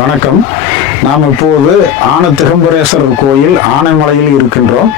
வணக்கம். நாம் இப்போது திகம்பரேஸ்வரர் கோயில் ஆனைமலையில் இருக்கின்றோம்.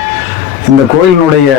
இந்த கோயிலினுடைய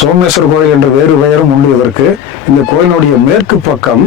சோமேஸ்வரர் கோயில் என்ற வேறு பெயரும் உண்டு. இதற்கு இந்த கோயிலுடைய மேற்கு பக்கம்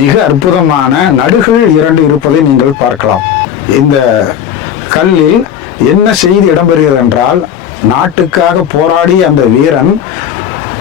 மிக அற்புதமான நடுகள் 2 இருப்பதை நீங்கள் பார்க்கலாம். இந்த கல்லில் என்ன செய்தி இடம்பெறுகிறது என்றால், நாட்டுக்காக போராடி அந்த வீரன்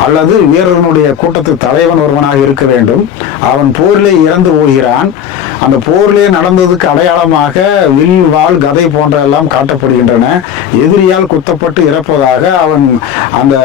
அல்லது வீரனுடைய கூட்டத்து தலைவன் ஒருவனாக இருக்க வேண்டும். அவன் போரிலே இறந்து போகிறான். அந்த போரிலே நடந்ததுக்கு அடையாளமாக வில், வாள், கதை போன்ற எல்லாம் காட்டப்படுகின்றன. எதிரியால் குத்தப்பட்டு இறப்பதாக அவன் அந்த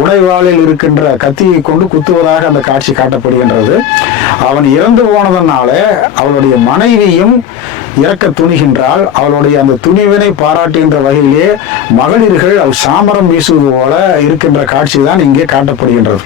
உடைவாளில் இருக்கின்ற கத்தியை கொண்டு குத்துவதாக அந்த காட்சி காட்டப்படுகின்றது. அவன் இறந்து போனதனால அவளுடைய மனைவியும் இறக்க துணிகின்றாள். அவளுடைய அந்த துணிவினை பாராட்டுகின்ற வகையிலே மகளிர்கள் சாமரம் வீசுவது போல இருக்கின்ற காட்சி தான் இங்கே காட்டப்படுகின்றது.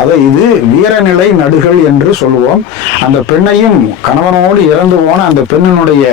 அதை இது வீரநிலை நடுகள் என்று சொல்லுவோம். அந்த பெண்ணையும் கணவனோடு இறந்து போன அந்த பெண்ணினுடைய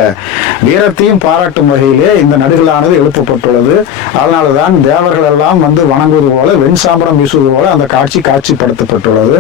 வீரத்தையும் பாராட்டும் வகையிலே இந்த நடுகளானது எழுப்பப்பட்டுள்ளது. அதனால்தான் தேவர்கள் எல்லாம் வந்து வணங்குவது போல, வெண்சாமரம் வீசுவது போல அந்த காட்சிப்படுத்தப்பட்டுள்ளது.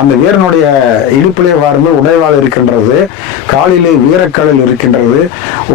அந்த வீரனுடைய இடுப்பிலே வாருங்கள் உடைவாள் இருக்கின்றது, காலிலே வீரக்கடல் இருக்கின்றது,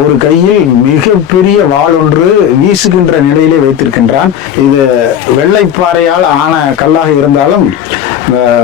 ஒரு கையில் மிகப்பெரிய வாள் ஒன்று வீசுகின்ற நிலையிலே வைத்திருக்கின்றான். இது வெள்ளைப்பாறையால் ஆன கல்லாக இருந்தாலும்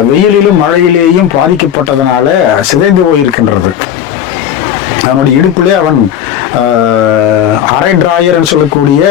வெயிலிலும் மழையிலேயும் பாதிக்கப்பட்டதனால சிதைந்து போயிருக்கின்றது. அவனுடைய இடுப்பிலே அவன் அரை டிராயர் என்று சொல்லக்கூடிய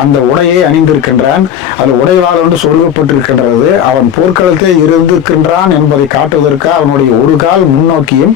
அந்த உடையை அணிந்திருக்கின்றான். அது உடைவாள் என்று சொருகப்பட்டிருக்கின்றது. அவன் போர்க்களத்தில் இருந்திருக்கின்றான் என்பதை காட்டுவதற்காக அவனுடைய ஒரு கால் முன்னோக்கியும்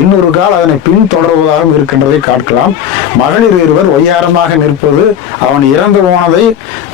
இன்னொரு கால் அதனை பின்தொடர்வதாகவும் இருக்கின்றதை காட்டலாம். மகளிர் இருவர் ஒய்யாரமாக நிற்பது அவன் இறந்து போனதை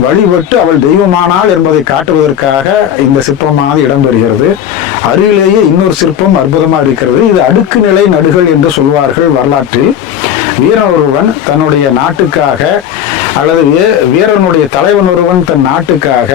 வழிபட்டு அவள் தெய்வமானாள் என்பதை காட்டுவதற்காக இந்த சிற்பமானது இடம்பெறுகிறது. அருகிலேயே இன்னொரு சிற்பம் அற்புதமாக இருக்கிறது. இது அடுக்கு நிலை நடுகள் என்று சொல்வார்கள் வரலாற்றில். வீரன் ஒருவன் தன்னுடைய நாட்டுக்காக அல்லது வீரனுடைய தலைவன் ஒருவன் தன் நாட்டுக்காக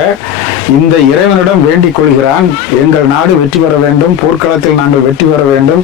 இந்த இறைவனிடம் வேண்டிக் கொள்கிறான். எங்கள் நாடு வெற்றி பெற வேண்டும், போர்க்களத்தில் நாங்கள் வெற்றி பெற வேண்டும்,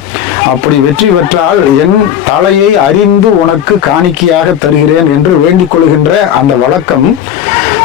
அப்படி வெற்றி பெற்றால் என் தலையை அறிந்து உனக்கு காணிக்கையாக தருகிறேன் என்று வேண்டிக் கொள்கின்ற அந்த வழக்கம்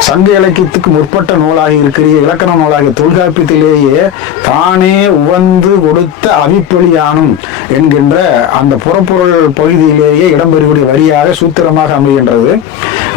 சங்க இலக்கியத்துக்கு முற்பட்ட நூலாக இருக்கிற இலக்கண நூலாக தொல்காப்பியத்திலேயே தானே உவந்து கொடுத்த அவிப்பொழியானும் என்கின்ற அந்த புறப்பொருள் பகுதியிலேயே இடம்பெறக்கூடிய வரியாக சூத்திரமாக அமைகின்றது.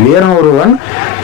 வீரன் ஒருவன்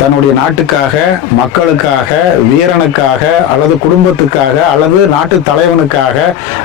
தன்னுடைய நாட்டுக்காக, மக்களுக்காக, வீரனுக்காக அல்லது குடும்பத்துக்காக அல்லது நாட்டு தலைவனுக்காக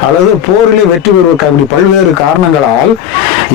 அல்லது போரிலே வெற்றி பெறுவதற்காக இப்படி பல்வேறு காரணங்களால்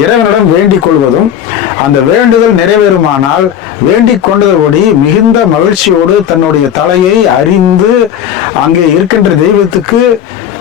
இறைவனிடம் வேண்டிக் கொள்வதும், அந்த வேண்டுதல் நிறைவேறுமானால் வேண்டிக் கொண்டதோடு மிகுந்த மகிழ்ச்சியோடு தன்னுடைய தலையை அறிந்து அங்கே இருக்கின்ற தெய்வத்துக்கு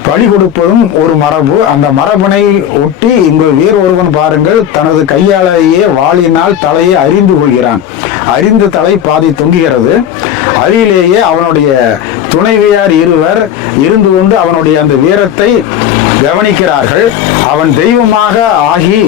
பலி கொடுப்பதும் ஒரு மரபு. அந்த மரபனை ஒட்டி இங்கு வீர ஒருவன் பாருங்கள், தனது கையாலேயே வாளினால் தலையை அறிந்து கொள்கிறான். அறிந்த தலை பாதி தொங்குகிறது. அருகிலேயே அவனுடைய துணைவியார் இருவர் இருந்து கொண்டு அவனுடைய அந்த வீரத்தை கவனிக்கிறார்கள். அவன் தெய்வமாக ஆகி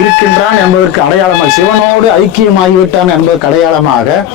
இருக்கின்றான் என்பதற்கு அடையாளமாக, சிவனோடு ஐக்கியமாகிவிட்டான் என்பதற்கு அடையாளமாக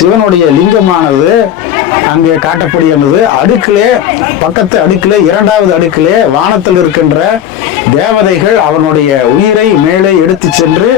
சிவனுடைய லிங்கமானது அங்கே காட்டப்படுகிறது. அடுக்கிலே, பக்கத்து அடுக்கிலே, 2வது அடுக்கிலே வானத்தில் இருக்கின்ற தேவதைகள் அவனுடைய உயிரை மேலே எடுத்து சென்று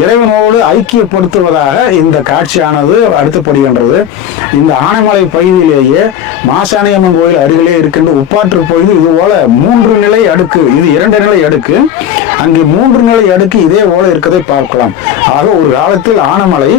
இறைவனோடு ஐக்கியப்படுத்துவதாக இந்த காட்சியானது அடுத்தப்படுகின்றது. இந்த ஆனைமலை பகுதியிலேயே மாசாணியம்மன் கோயில் அருகிலே இருக்கின்ற உப்பாற்று பகுதி இதுபோல 3 நிலை அடுக்கு, இது 2 நிலை அடுக்கு, அங்கே 3 நிலை அடுக்கு இதே போல இருக்கதை பார்க்கலாம். ஆக ஒரு காலத்தில் ஆனைமலை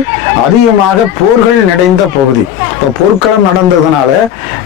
அதிகமாக போர்கள் நிறைந்த பகுதி. இப்போ போர்க்களம் நடந்ததுனால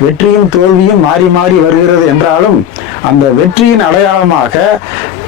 வெற்றியும் தோல்வியும் மாறி மாறி வருகிறது என்றாலும் அந்த வெற்றியின் அடையாளமாக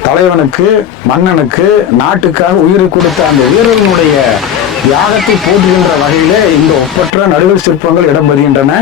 தலைவனுக்கு, மன்னனுக்கு, நாட்டுக்காக உயிரை கொடுத்த அந்த வீரர்களுடைய தியாகத்தை போற்றுகின்ற வகையிலே இந்த ஒப்பற்ற நடுகள் சிற்பங்கள் இடம்பெறுகின்றன.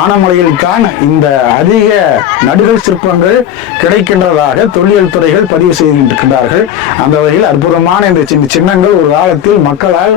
ஆனைமலையில்தான் இந்த அதிக நடுகள் சிற்பங்கள் கிடைக்கின்றதாக தொல்லியல் துறைகள் பதிவு செய்திருக்கின்றார்கள். அந்த வகையில் அற்புதமான இந்த சின்னங்கள் ஒரு காலத்தில் மக்களால்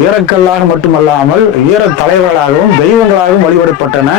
வீரக்கல்லாக மட்டுமல்லாமல் வீர தலைவர்களாகவும் தெய்வங்களாகவும் வழிபடப்பட்டன.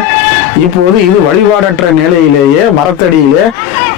இப்போது இது வழிபாடற்ற நிலையிலேயே மரத்தடியிலே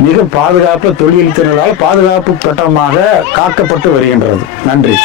மிக பாதுகாப்பு தொல்லியல் துறைகளால் பாதுகாப்பு கட்டமாக காக்கப்பட்டு வருகின்றது. நன்றி.